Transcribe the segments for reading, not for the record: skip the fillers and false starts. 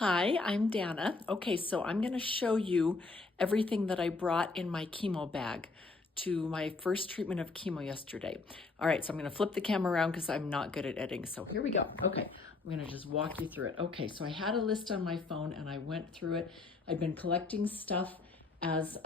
Hi, I'm Dana. Okay, so I'm going to show you everything that I brought in my chemo bag to my first treatment of chemo yesterday. All right, so I'm going to flip the camera around because I'm not good at editing. So here we go. Okay, I'm going to just walk you through it. Okay, so I had a list on my phone and I went through it. I'd been collecting stuff as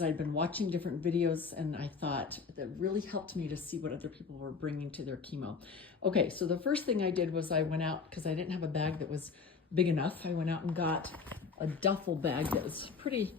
I'd been watching different videos, and I thought that really helped me to see what other people were bringing to their chemo. Okay, so the first thing I did was I went out, because I didn't have a bag that was big enough, I went out and got a duffel bag that was pretty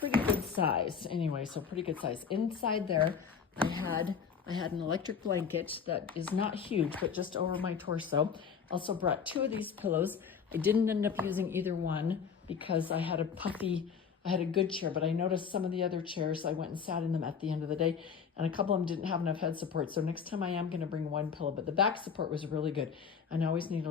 good size. Anyway, so pretty good size. Inside there, I had an electric blanket that is not huge, but just over my torso. Also brought 2 of these pillows. I didn't end up using either one because I had a good chair, but I noticed some of the other chairs, I went and sat in them at the end of the day, and a couple of them didn't have enough head support. So next time I am going to bring one pillow, but the back support was really good. And I always need a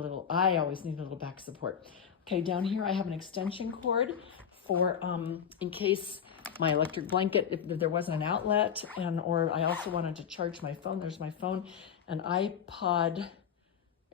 little back support. Okay, down here I have an extension cord for in case my electric blanket, if there wasn't an outlet, or I also wanted to charge my phone. There's my phone, an AirPod,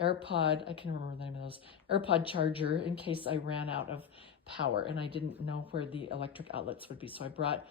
I can't remember the name of those, AirPod charger in case I ran out of power and I didn't know where the electric outlets would be. So I brought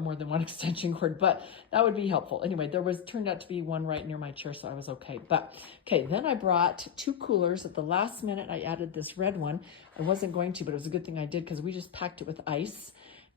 more than one extension cord, but that would be helpful. Anyway, turned out to be one right near my chair, so I was okay. But okay, then I brought 2 coolers. At the last minute, I added this red one. I wasn't going to, but it was a good thing I did because we just packed it with ice,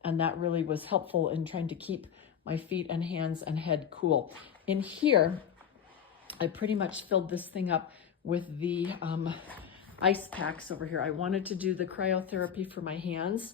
and that really was helpful in trying to keep my feet and hands and head cool. In here, I pretty much filled this thing up with the ice packs over here. I wanted to do the cryotherapy for my hands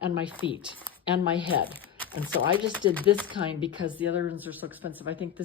and my feet and my head. And so I just did this kind because the other ones are so expensive. I think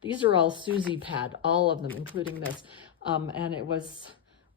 these are all Susie Pad, all of them, including this. And it was,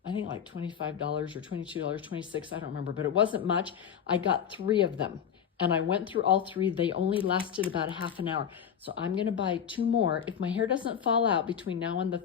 I think like $25 or $22, $26, I don't remember, but it wasn't much. I got 3 of them and I went through all 3. They only lasted about a half an hour. So I'm going to buy 2 more. If my hair doesn't fall out between now and the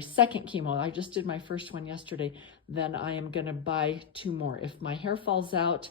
second chemo, I just did my first one yesterday, then I am going to buy 2 more. If my hair falls out,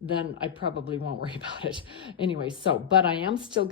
then I probably won't worry about it. Anyway, but I am still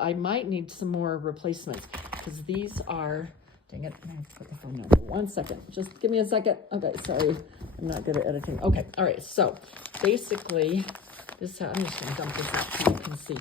I might need some more replacements because these are, dang it, I'm going to put the phone down for 1 second. Just give me a second. Okay, sorry, I'm not good at editing. Okay, all right, so basically, I'm just going to dump this out so you can see.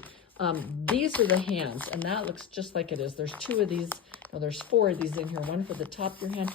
These are the hands, and that looks just like it is. There's 2 of these. No, there's 4 of these in here. One for the top of your hand.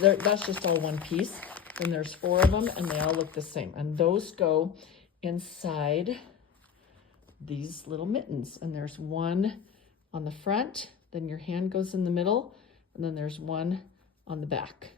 That's just all one piece. Then there's 4 of them, and they all look the same. And those go inside these little mittens. And there's one on the front. Then your hand goes in the middle, and then there's one on the back.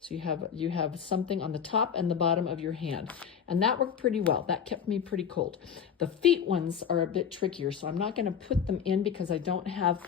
So you have something on the top and the bottom of your hand. And that worked pretty well. That kept me pretty cold. The feet ones are a bit trickier, so I'm not going to put them in because I don't have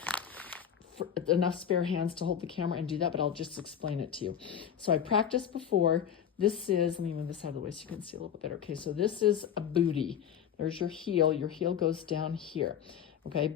enough spare hands to hold the camera and do that, but I'll just explain it to you. So I practiced before. This is, let me move this out of the way so you can see a little bit better. Okay, so this is a booty. There's your heel. Your heel goes down here. Okay,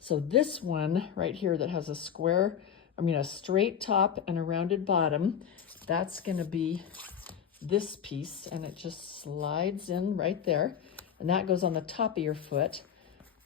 so this one right here that has a straight top and a rounded bottom, that's going to be this piece, and it just slides in right there, and that goes on the top of your foot.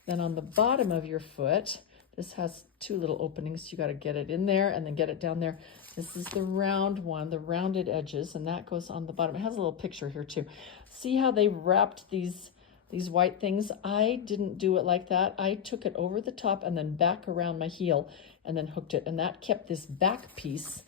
Then on the bottom of your foot, this has 2 little openings. You got to get it in there and then get it down there. This is the round one, the rounded edges, and that goes on the bottom. It has a little picture here too. See how they wrapped these white things? I didn't do it like that. I took it over the top and then back around my heel and then hooked it, and that kept this back piece,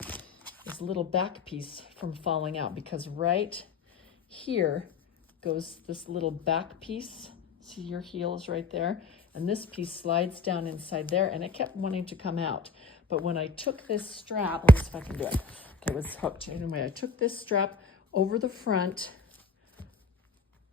this little back piece, from falling out, because right here goes this little back piece. See, your heel is right there, and this piece slides down inside there, and it kept wanting to come out. But when I took this strap, let me see if I can do it. Okay, it was hooked. Anyway, I took this strap over the front.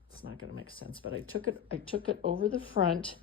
It's not going to make sense, but I took it over the front,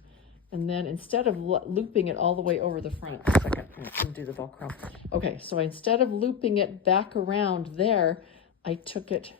and then instead of looping it all the way over the front, a second, I can do the Velcro. Okay, so instead of looping it back around there, I took it,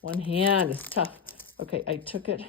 one hand is tough. Okay, I took it,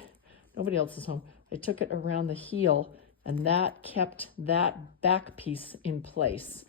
nobody else is home. I took it around the heel, and that kept that back piece in place.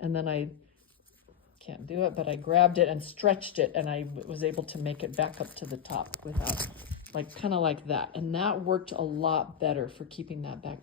And then I can't do it, but I grabbed it and stretched it, and I was able to make it back up to the top without, kind of like that. And that worked a lot better for keeping that back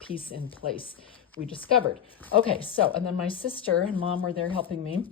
piece in place we discovered. Okay, so, and then my sister and mom were there helping me,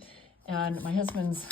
and my husband's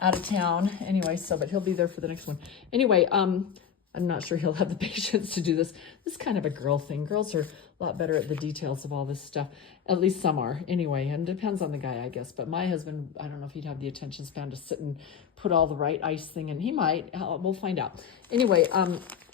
out of town anyway, so, but he'll be there for the next one. Anyway, I'm not sure he'll have the patience to do this. This is kind of a girl thing. Girls are a lot better at the details of all this stuff. At least some are anyway, and depends on the guy, I guess. But my husband, I don't know if he'd have the attention span to sit and put all the right ice thing, and he might. We'll find out. Anyway,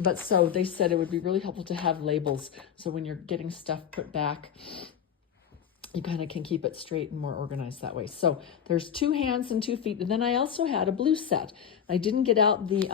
but so they said it would be really helpful to have labels, so when you're getting stuff put back, you kind of can keep it straight and more organized that way. So there's 2 hands and 2 feet. And then I also had a blue set. I didn't get out the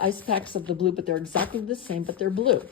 ice packs of the blue, but they're exactly the same, but they're blue.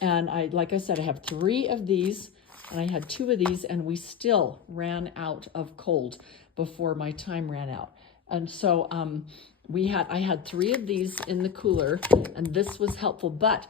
And like I said, I have 3 of these, and I had 2 of these, and we still ran out of cold before my time ran out. And so I had 3 of these in the cooler, and this was helpful. But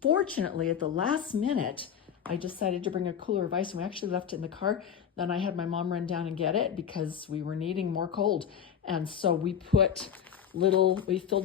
fortunately, at the last minute, I decided to bring a cooler of ice, and we actually left it in the car. Then I had my mom run down and get it because we were needing more cold. And so we filled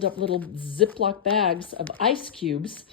up little Ziploc bags of ice cubes.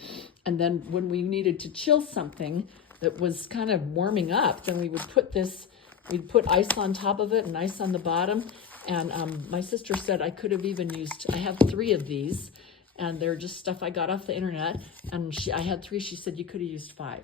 And then when we needed to chill something that was kind of warming up, then we'd put ice on top of it and ice on the bottom. And my sister said I have 3 of these, and they're just stuff I got off the internet. And I had 3, she said you could have used 5.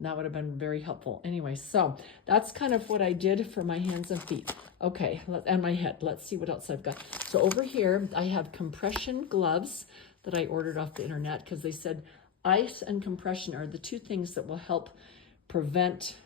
And that would have been very helpful. Anyway, so that's kind of what I did for my hands and feet. Okay, and my head. Let's see what else I've got. So over here, I have compression gloves that I ordered off the internet because they said ice and compression are the 2 things that will help prevent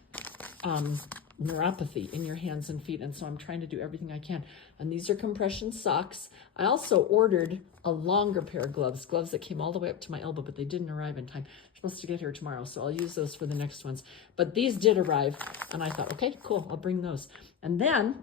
neuropathy in your hands and feet. And so I'm trying to do everything I can. And these are compression socks. I also ordered a longer pair of gloves that came all the way up to my elbow, but they didn't arrive in time. They're supposed to get here tomorrow, so I'll use those for the next ones. But these did arrive, and I thought, okay, cool, I'll bring those. And then,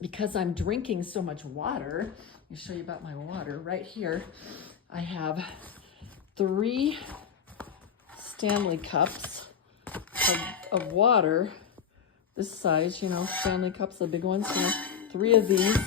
because I'm drinking so much water, let me show you about my water. Right here, I have 3 Stanley cups of water, this size, Stanley cups, the big ones, 3 of these,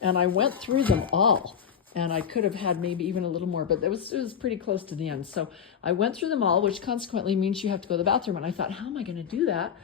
and I went through them all, and I could have had maybe even a little more, but it was pretty close to the end. So I went through them all, which consequently means you have to go to the bathroom, and I thought, how am I going to do that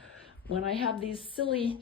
when I have these silly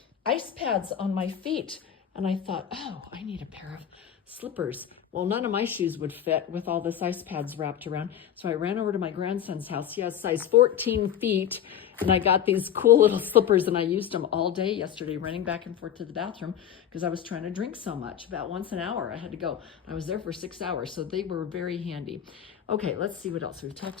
ice pads on my feet? And I thought, oh, I need a pair of slippers. Well, none of my shoes would fit with all this ice pads wrapped around. So I ran over to my grandson's house. He has size 14 feet, and I got these cool little slippers, and I used them all day yesterday, running back and forth to the bathroom because I was trying to drink so much. About once an hour I had to go. I was there for 6 hours, so they were very handy. Okay, let's see what else. We've talked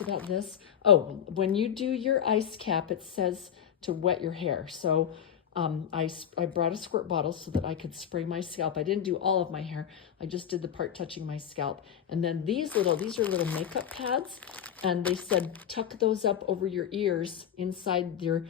about this. Oh, when you do your ice cap, it says to wet your hair. So I brought a squirt bottle so that I could spray my scalp. I didn't do all of my hair. I just did the part touching my scalp. And then these are little makeup pads, and they said tuck those up over your ears inside your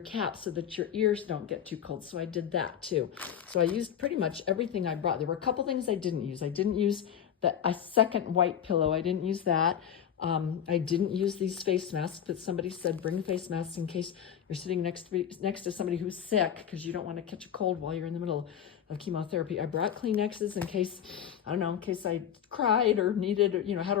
cap so that your ears don't get too cold. So I did that too. So I used pretty much everything I brought. There were a couple things I didn't use. I didn't use a second white pillow. I didn't use that. I didn't use these face masks, but somebody said bring face masks in case you're sitting next to somebody who's sick, because you don't want to catch a cold while you're in the middle of chemotherapy. I brought Kleenexes in case I cried or needed, had a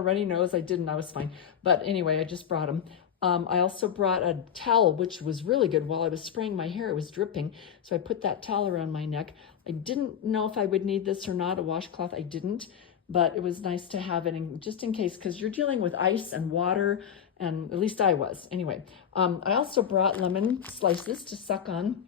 runny nose. I didn't, I was fine. But anyway, I just brought them. I also brought a towel, which was really good. While I was spraying my hair, it was dripping. So I put that towel around my neck. I didn't know if I would need this or not, a washcloth. I didn't. But it was nice to have it just in case, because you're dealing with ice and water, and at least I was. Anyway, I also brought lemon slices to suck on,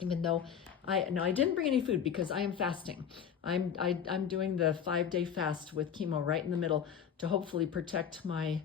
even though I didn't bring any food because I am fasting. I'm doing the 5-day fast with chemo right in the middle to hopefully protect my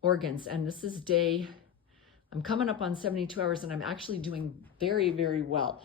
organs. And this is I'm coming up on 72 hours, and I'm actually doing very, very well.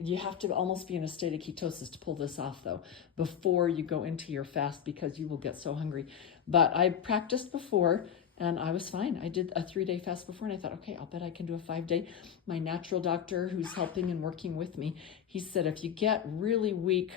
You have to almost be in a state of ketosis to pull this off, though, before you go into your fast, because you will get so hungry. But I practiced before, and I was fine. I did a 3-day fast before, and I thought, okay, I'll bet I can do a 5-day. My natural doctor, who's helping and working with me, he said if you get really weak,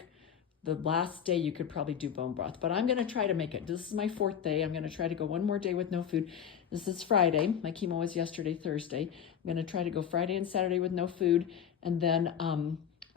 the last day you could probably do bone broth. But I'm going to try to make it. This is my 4th day. I'm going to try to go one more day with no food. This is Friday. My chemo was yesterday, Thursday. I'm going to try to go Friday and Saturday with no food. And then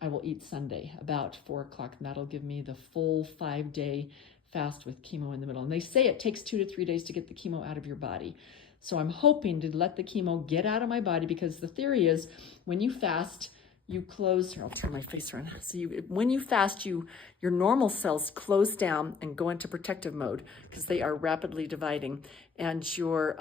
I will eat Sunday about 4 o'clock, and that'll give me the full 5-day fast with chemo in the middle. And they say it takes 2 to 3 days to get the chemo out of your body. So I'm hoping to let the chemo get out of my body, because the theory is when you fast, you close, here, I'll turn my face around. So when you fast, your normal cells close down and go into protective mode because they are rapidly dividing. And your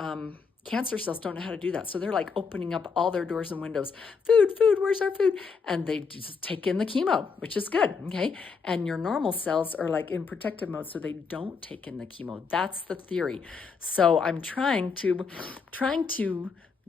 cancer cells don't know how to do that. So they're like opening up all their doors and windows. Food, where's our food? And they just take in the chemo, which is good, okay? And your normal cells are like in protective mode, so they don't take in the chemo. That's the theory. So I'm trying to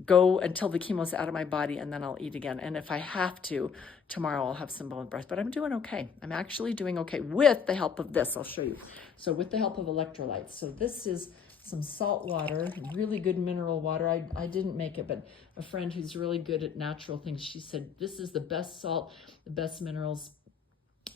go until the chemo's out of my body, and then I'll eat again. And if I have to, tomorrow I'll have some bone broth. But I'm doing okay. I'm actually doing okay with the help of this. I'll show you. So with the help of electrolytes. So this is some salt water, really good mineral water. I didn't make it, but a friend who's really good at natural things, she said, this is the best salt, the best minerals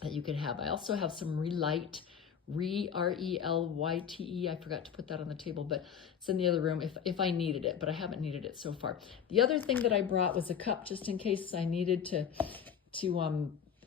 that you could have. I also have some Relyte, R-E-L-Y-T-E. I forgot to put that on the table, but it's in the other room if I needed it, but I haven't needed it so far. The other thing that I brought was a cup just in case I needed to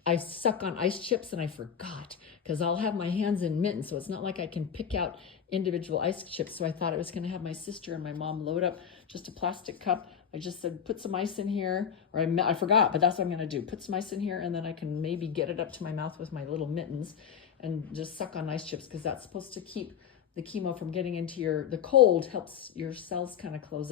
I suck on ice chips and I forgot, because I'll have my hands in mittens, so it's not like I can pick out individual ice chips. So I thought I was going to have my sister and my mom load up just a plastic cup. I just said, put some ice in here, or I forgot, but that's what I'm going to do. Put some ice in here, and then I can maybe get it up to my mouth with my little mittens and just suck on ice chips, because that's supposed to keep the chemo from getting into the cold helps your cells kind of close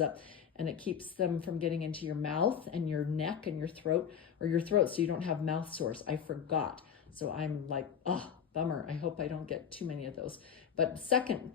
up, and it keeps them from getting into your mouth and your neck and your throat, so you don't have mouth sores. I forgot. So I'm like, oh, bummer. I hope I don't get too many of those. But second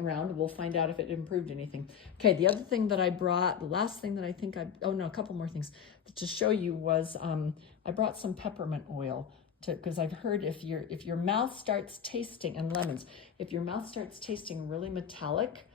round, we'll find out if it improved anything. Okay, the other thing that I brought, the last thing that I think a couple more things to show you was I brought some peppermint oil, because I've heard if your mouth starts tasting, and lemons, if your mouth starts tasting really metallic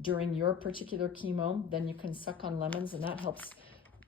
during your particular chemo, then you can suck on lemons, and that helps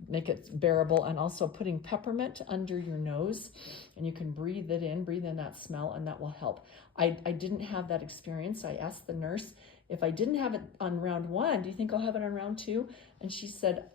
make it bearable. And also putting peppermint under your nose, and you can breathe in that smell, and that will help. I didn't have that experience. I asked the nurse, if I didn't have it on round 1, do you think I'll have it on round 2? And she said,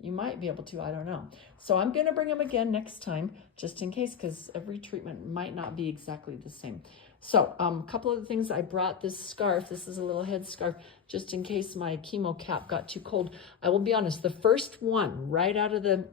you might be able to, I don't know. So I'm gonna bring them again next time, just in case, because every treatment might not be exactly the same. So a couple of the things, I brought this scarf. This is a little head scarf, just in case my chemo cap got too cold. I will be honest, the first one right out of the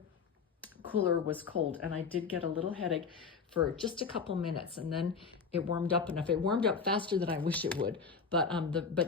cooler was cold, and I did get a little headache for just a couple minutes, and then it warmed up enough. It warmed up faster than I wish it would, but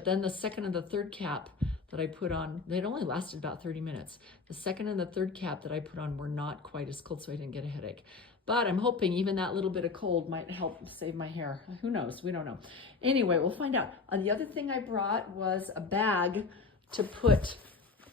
then the second and the third cap that I put on, it only lasted about 30 minutes. The second and the third cap that I put on were not quite as cold, so I didn't get a headache. But I'm hoping even that little bit of cold might help save my hair. Who knows? We don't know. Anyway, we'll find out. The other thing I brought was a bag to put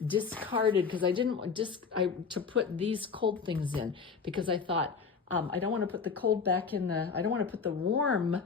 discarded, because I didn't want to put these cold things in, because I thought I don't want to put the cold back in I don't want to put the warm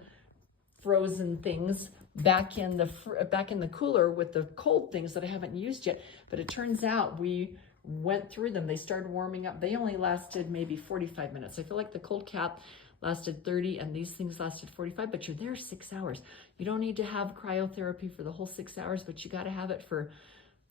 frozen things back in the cooler with the cold things that I haven't used yet. But it turns out we went through them. They started warming up. They only lasted maybe 45 minutes. I feel like the cold cap lasted 30 and these things lasted 45, but you're there 6 hours. You don't need to have cryotherapy for the whole 6 hours, but you got to have it for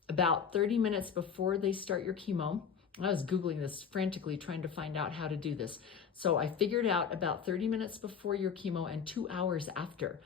about 30 minutes before they start your chemo. I was Googling this frantically, trying to find out how to do this. So I figured out about 30 minutes before your chemo and 2 hours after.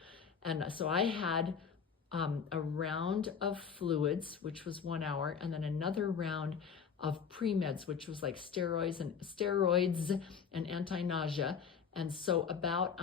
And so I had a round of fluids, which was 1 hour, and then another round of pre-meds, which was like steroids and anti-nausea. And so about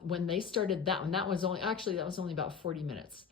when they started that one, that was only about 40 minutes,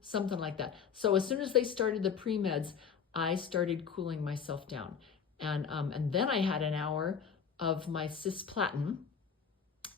something like that. So as soon as they started the pre-meds, I started cooling myself down. And then I had an hour of my cisplatin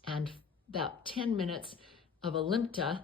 and about 10 minutes of Alimta,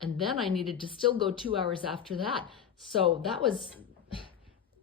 and then I needed to still go 2 hours after that. So that was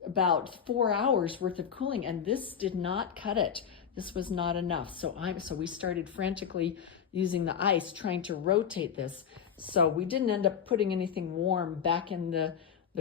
about 4 hours worth of cooling, and this did not cut it. This was not enough. So we started frantically using the ice, trying to rotate this. So we didn't end up putting anything warm back in the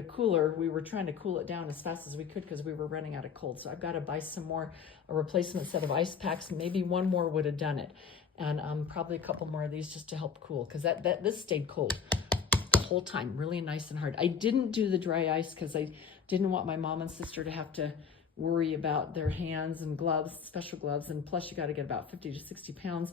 cooler. We were trying to cool it down as fast as we could because we were running out of cold. So I've got to buy some more, a replacement set of ice packs. Maybe one more would have done it. And probably a couple more of these just to help cool, because this stayed cold the whole time, really nice and hard. I didn't do the dry ice because I didn't want my mom and sister to have to worry about their hands and gloves, special gloves, and plus you got to get about 50 to 60 pounds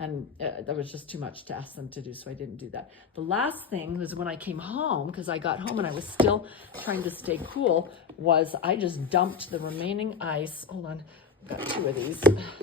And that was just too much to ask them to do, so I didn't do that. The last thing was when I came home, because I got home and I was still trying to stay cool, was I just dumped the remaining ice. Hold on, I've got 2 of these.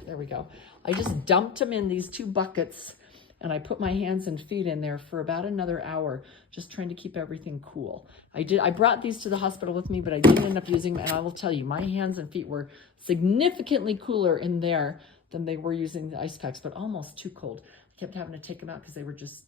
There we go. I just dumped them in these 2 buckets, and I put my hands and feet in there for about another hour, just trying to keep everything cool. I brought these to the hospital with me, but I didn't end up using them, and I will tell you, my hands and feet were significantly cooler in there than they were using the ice packs, but almost too cold. I kept having to take them out because they were just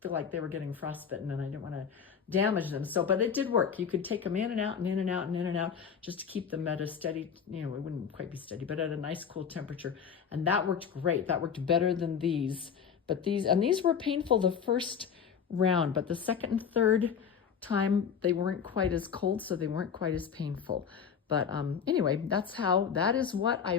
feel like they were getting frostbitten, and I didn't want to damage them. So, but it did work. You could take them in and out and in and out and in and out just to keep them at a steady, it wouldn't quite be steady, but at a nice cool temperature. And that worked great. That worked better than these. But these were painful the first round, but the second and third time they weren't quite as cold, so they weren't quite as painful. But anyway, that is what I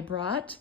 brought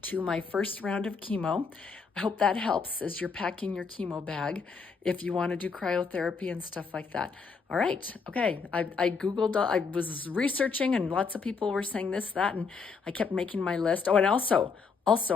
to my first round of chemo. I hope that helps as you're packing your chemo bag if you want to do cryotherapy and stuff like that. All right, okay, I Googled, I was researching, and lots of people were saying this, that, and I kept making my list. Oh, and also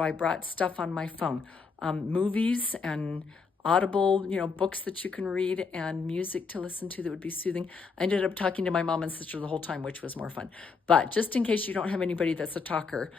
I brought stuff on my phone, movies and Audible, books that you can read and music to listen to that would be soothing. I ended up talking to my mom and sister the whole time, which was more fun. But just in case you don't have anybody that's a talker,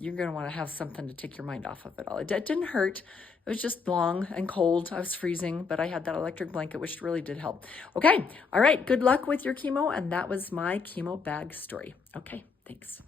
you're going to want to have something to take your mind off of it all. It didn't hurt. It was just long and cold. I was freezing, but I had that electric blanket, which really did help. Okay. All right. Good luck with your chemo. And that was my chemo bag story. Okay. Thanks.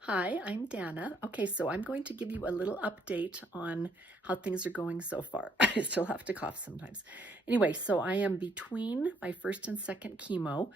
Hi, I'm Dana. Okay, so I'm going to give you a little update on how things are going so far. I still have to cough sometimes. Anyway, so I am between my first and second chemo,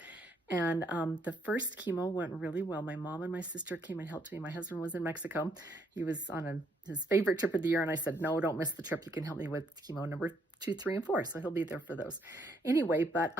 and the first chemo went really well. My mom and my sister came and helped me. My husband was in Mexico. He was on his favorite trip of the year, and I said, no, don't miss the trip. You can help me with chemo number 2, 3, and 4, so he'll be there for those. Anyway, but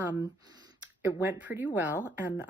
it went pretty well, and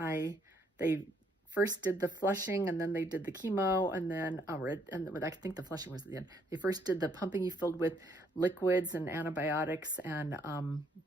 they first did the flushing, and then they did the chemo, and then I think the flushing was at the end. They first did the pumping you filled with liquids and antibiotics and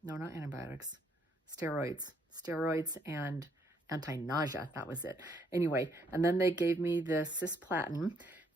no, not antibiotics, steroids and anti-nausea. That was it. Anyway, and then they gave me the cisplatin,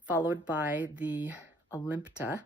followed by the Olympta,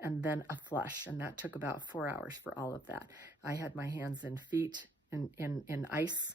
and then a flush, and that took about 4 hours for all of that. I had my hands and feet in ice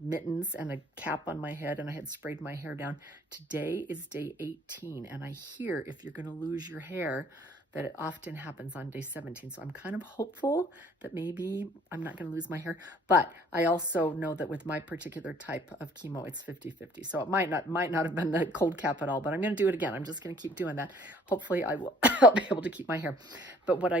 mittens and a cap on my head, and I had sprayed my hair down. Today is day 18, and I hear if you're going to lose your hair that it often happens on day 17. So I'm kind of hopeful that maybe I'm not going to lose my hair, but I also know that with my particular type of chemo, it's 50-50. So it might not have been the cold cap at all, but I'm going to do it again. I'm just going to keep doing that. Hopefully I'll be able to keep my hair. But what I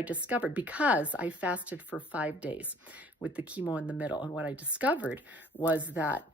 discovered, because I fasted for 5 days with the chemo in the middle, and what I discovered was that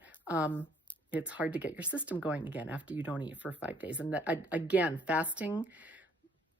it's hard to get your system going again after you don't eat for 5 days. And that, again, fasting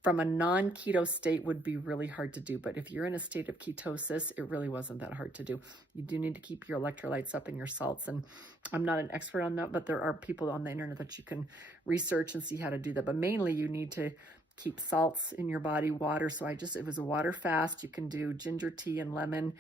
from a non-keto state would be really hard to do. But if you're in a state of ketosis, it really wasn't that hard to do. You do need to keep your electrolytes up and your salts. And I'm not an expert on that, but there are people on the internet that you can research and see how to do that. But mainly you need to keep salts in your body, water. So it was a water fast. You can do ginger tea and lemon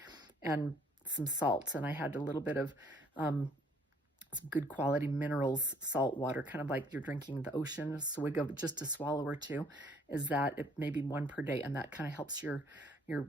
and some salts. And I had a little bit of some good quality minerals, salt water, kind of like you're drinking the ocean, a swig of just a swallow or two, is that it maybe 1 per day. And that kind of helps your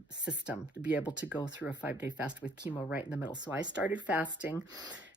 system to be able to go through a 5-day fast with chemo right in the middle. So I started fasting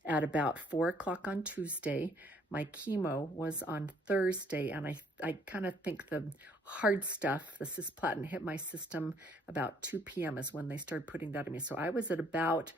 at about 4 o'clock on Tuesday. My chemo was on Thursday, and I kind of think the hard stuff, the cisplatin, hit my system about 2 p.m. is when they started putting that in me. So I was at about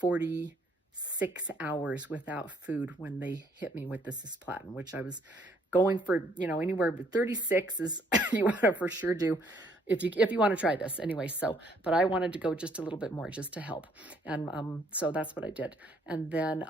46 hours without food when they hit me with the cisplatin, which I was going for, anywhere but 36 is you want to for sure do if you want to try this anyway. So, but I wanted to go just a little bit more just to help. And so that's what I did. And then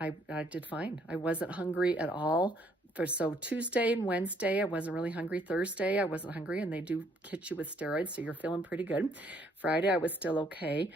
I did fine. I wasn't hungry at all. So Tuesday and Wednesday, I wasn't really hungry. Thursday, I wasn't hungry, and they do hit you with steroids, so you're feeling pretty good. Friday, I was still okay.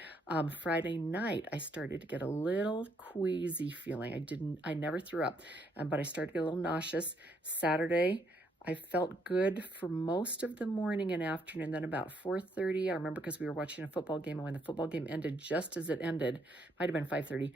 Friday night, I started to get a little queasy feeling. I never threw up, but I started to get a little nauseous. Saturday, I felt good for most of the morning and afternoon. Then about 4:30, I remember because we were watching a football game, and when the football game ended, just as it ended, might have been 5:30,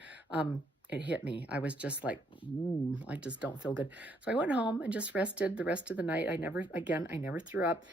it hit me. I was just like, ooh, I just don't feel good. So I went home and just rested the rest of the night. I never threw up.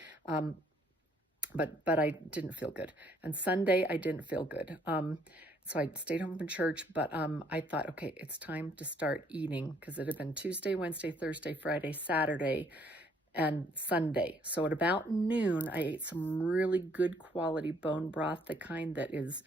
But I didn't feel good. And Sunday, I didn't feel good. So I stayed home from church, but I thought, okay, it's time to start eating, because it had been Tuesday, Wednesday, Thursday, Friday, Saturday, and Sunday. So at about noon, I ate some really good quality bone broth, the kind that is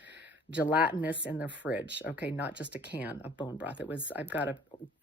gelatinous in the fridge. Okay, not just a can of bone broth. I've got to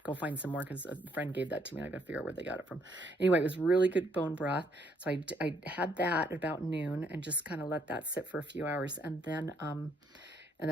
go find some more because a friend gave that to me. I got to figure out where they got it from. Anyway, it was really good bone broth. So I had that about noon and just kind of let that sit for a few hours. And then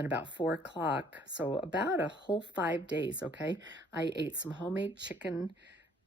about 4 o'clock, so about a whole 5 days, okay, I ate some homemade chicken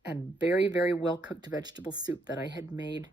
and very, very well-cooked vegetable soup that I'd made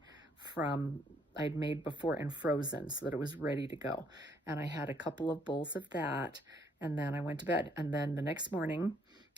before and frozen so that it was ready to go. And I had a couple of bowls of that, and then I went to bed. And then the next morning,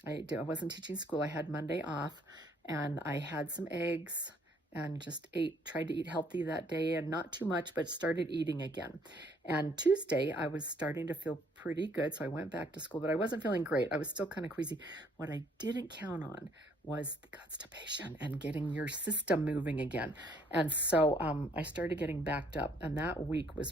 I wasn't teaching school. I had Monday off, and I had some eggs and just tried to eat healthy that day, and not too much, but started eating again. And Tuesday, I was starting to feel pretty good, so I went back to school, but I wasn't feeling great. I was still kind of queasy. What I didn't count on was the constipation and getting your system moving again. And so I started getting backed up, and that week was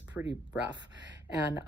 pretty rough. And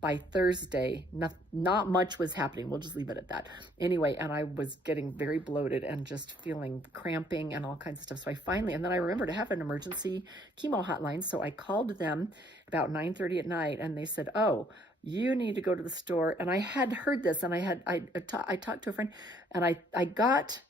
by Thursday, not much was happening. We'll just leave it at that. Anyway, and I was getting very bloated and just feeling cramping and all kinds of stuff. So and then I remembered to have an emergency chemo hotline. So I called them about 9:30 at night, and they said, oh, you need to go to the store. And I had heard this, and I talked to a friend, and I got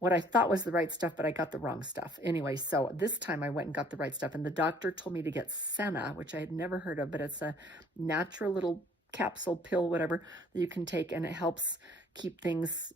what I thought was the right stuff, but I got the wrong stuff. Anyway, so this time I went and got the right stuff, and the doctor told me to get Senna, which I had never heard of, but it's a natural little capsule pill, whatever, that you can take, and it helps keep things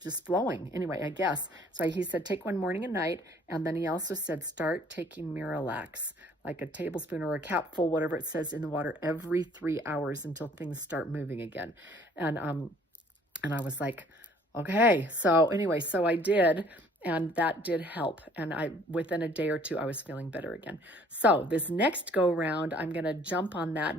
just flowing. Anyway, I guess. So he said, take one morning and night, and then he also said, start taking Miralax, like a tablespoon or a capful, whatever it says, in the water every 3 hours until things start moving again. And I was like, okay. So anyway, so I did, and that did help. And within a day or two, I was feeling better again. So this next go round, I'm going to jump on that.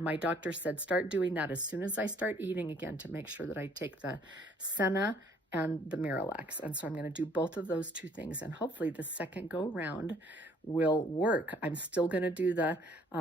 My doctor said, start doing that as soon as I start eating again, to make sure that I take the Senna and the Miralax. And so I'm going to do both of those two things, and hopefully the second go round will work. I'm still going to do the I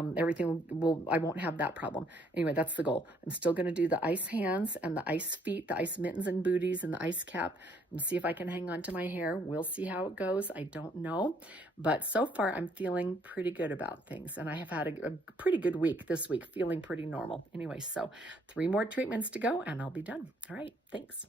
won't have that problem. Anyway, that's the goal. I'm still going to do the ice hands and the ice feet, the ice mittens and booties, and the ice cap, and see if I can hang on to my hair. We'll see how it goes. I don't know, but so far I'm feeling pretty good about things, and I have had a pretty good week this week, feeling pretty normal. Anyway, so 3 more treatments to go, and I'll be done. All right, thanks.